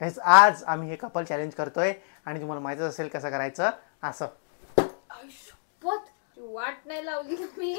गाईस आज आम्ही हे कपल चॅलेंज करतोय आणि तुम्हाला माहितीच असेल कसं करायचं. असं वाट नाही लावली मी.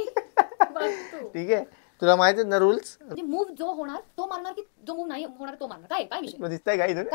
ठीक आहे, तुला माहिती ना रूल्स. मूव जो होणार तो मारणार की जो मूव नाही होणार तो मारणार. काय काय विषय दिसतंय का इथून?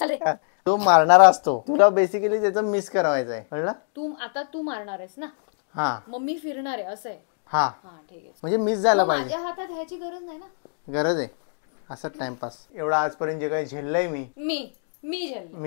चल रे. तो मारणारा असतो, तुला बेसिकली त्याचं मिस करायचं आहे, कळलं? तू मारणार आहेस ना. हा मम्मी फिरणार आहे असं आहे. हा हा ठीक आहे. म्हणजे मिस झाला पाहिजे. माझ्या हातात ह्याची गरज नाही ना. गरज आहे असं टाइमपास. एवढा आजपर्यंत जे काही झेललंय मी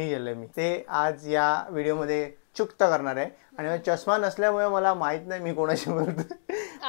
झेललंय ते आज या व्हिडिओ मध्ये चुकत करणार आहे. आणि चष्मा नसल्यामुळे मला माहित नाही मी कोणाशी बोलतो.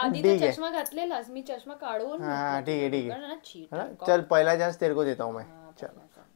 आधी तर चष्मा घातलेलास, मी चष्मा काढून. हाँ ठीक है चल पहला चांस तेरे को देता हूँ मैं. चल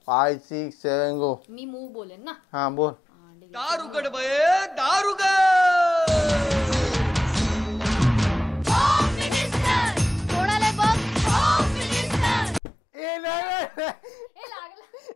5 6 7 गो. मी मूव बोलेन ना. हाँ बोल. दारुगड बे दारुगड.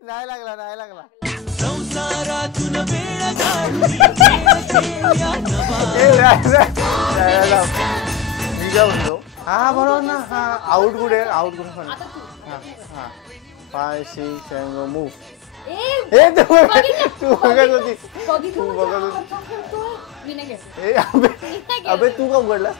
नाही लागला. संसारातून वेळ मी काय म्हणतो, हा बरोबर ना. हा आउट कुठे आउट कुठे. हा 5 6 7 गो मूव. तू बघत होती. अबे तू का उघडला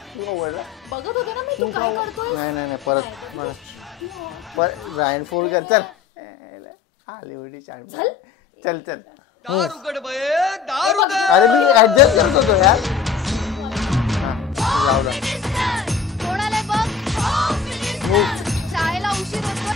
बघत होते ना मी. तू काय करतोय? नाही परत ब्लाइंड फोल्ड कर. चल हॉलीवुड चल दारुगड बे दारुगड. अरे मी ऍडजस्ट करत होतो यार. शाळेला उशीर होतो.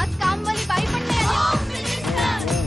आज कामवाली बाई पण नाही आली.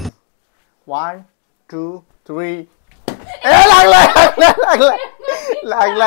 1 2 3.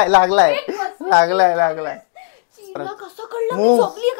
लागलाय.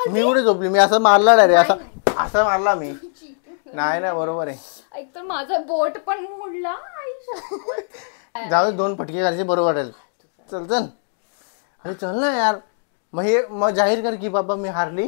मी कुठे झोपली? मी असं मारला रे. असं मारला मी. नाही बरोबर आहे. एक तर माझा बोट पण मोडला. जाऊ 2 फटके करायचे बरोबर वाटेल. चल अरे चल ना यार. मग जाहीर कर की बाबा मी हारली.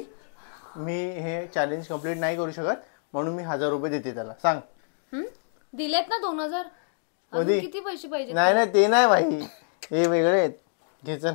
मी हे चॅलेंज कंप्लीट नाही करू शकत म्हणून मी 1000 रुपये देते त्याला. सांग. दिलेत ना 2000. अजून किती पैसे पाहिजे? नाही ते नाही भाई, हे वेगळे आहेत. घे चल.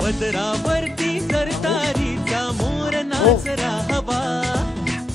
पदरावरती सरतारीचा मोर नाचरा हवा.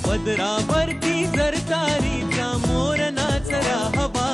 पदरावरती सरतारीचा मोर नाचरा हवा.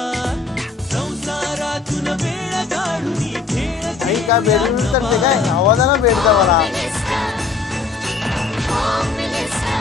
संसारातून वेळ काढून खेळ काही का बेडरूम करते काय? आवाजाला बेडचा मला.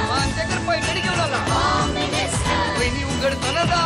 माझ्याकडे पैठणी घेऊन आला. वहिनी उघडताना जा.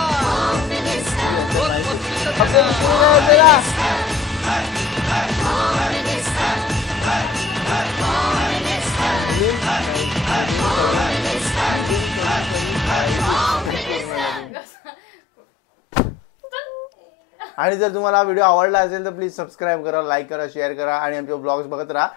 आणि जर तुम्हाला हा व्हिडिओ आवडला असेल तर प्लीज सबस्क्राईब करा, लाईक करा, शेअर करा आणि आमचे ब्लॉग्स बघत राहा.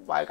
बाय.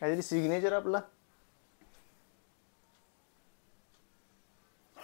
काहीतरी सिग्नेचर आपला.